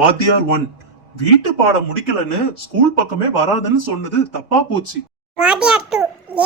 வாத்தியார் 1, வீட்டு பாடம் முடிக்கலன்னு ஸ்கூல் பக்கமே வராதுன்னு சொன்னது தப்பா போச்சு. வாத்தியார் 2,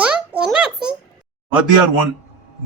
ஏன் என்னாச்சு? வாத்தியார் 1,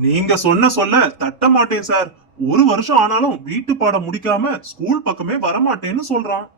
நீங்க சொல்ல தட்ட மாட்டேன் சார். ஒரு வருஷம் ஆனாலும் வீட்டு பாடம் முடிக்காம ஸ்கூல் பக்கமே வரமாட்டேன்னு சொல்றான்.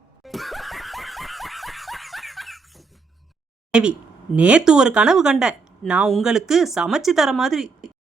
நேத்து ஒரு கனவு கண்டேன். நான் உங்களுக்கு சமைச்சு தர மாதிரி.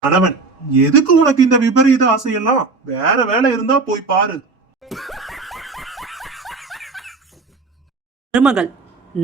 கணவன், எதுக்கு உனக்கு இந்த விபரீத ஆசையெல்லாம்? வேற வேலை இருந்தா போய் பாரு. மருமகள்,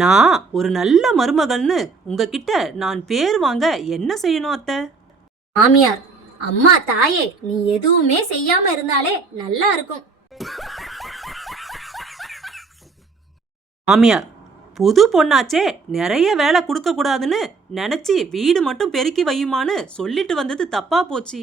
நான் ஒரு நல்ல மருமகள்னு உங்ககிட்ட நான் பேர் வாங்க என்ன செய்யணும் அத்தை? மாமியார், அம்மா தாயே, நீ எதுவுமே செய்யாம இருந்தாலே நல்லா இருக்கும். மாமியார், புது பொண்ணாச்சே, நிறைய வேலை கொடுக்க கூடாதுன்னு நினைச்சு வீடு மட்டும் பெருக்கி வையுமான்னு சொல்லிட்டு வந்தது தப்பா போச்சு.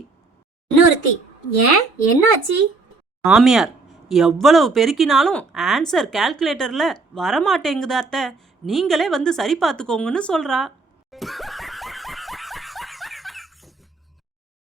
இன்னொருத்தி, ஏன் என்னாச்சு? மாமியார், எவ்வளவு பெருக்கினாலும் ஆன்சர் கால்குலேட்டர்ல வரமாட்டேங்குது அத்தை. நீங்களே வந்து சரி பார்த்துக்கோங்கன்னு சொல்றா.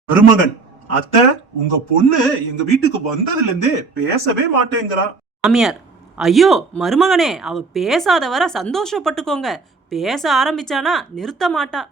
மருமகன், அத்தை, உங்க பொண்ணு எங்க வீட்டுக்கு வந்ததுல இருந்தே பேசவே மாட்டேங்கிறா. மாமியார், ஐயோ மருமகனே, அவ பேசாத வர சந்தோஷப்பட்டுக்கோங்க. பேச ஆரம்பிச்சானா நிறுத்த மாட்டா.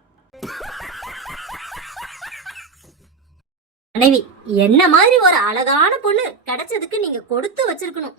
மனைவி, என்ன மாதிரி ஒரு அழகான பொண்ணு கிடைச்சதுக்கு நீங்க கொடுத்து வச்சிருக்கணும்.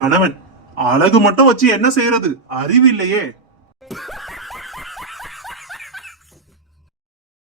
கணவன், அழகு மட்டும் வச்சு என்ன செய்யறது? அறிவு இல்லையே.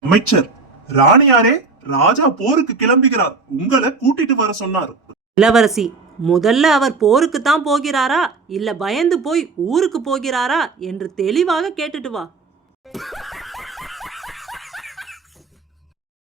அமைச்சர், ராணியாரே, ராஜா போருக்கு கிளம்புகிறார், உங்களை கூட்டிட்டு வர சொன்னார். இளவரசி, முதல்ல அவர் போருக்கு தான் போகிறாரா இல்ல பயந்து போய் ஊருக்கு போகிறாரா என்று தெளிவாக கேட்டுட்டு வா.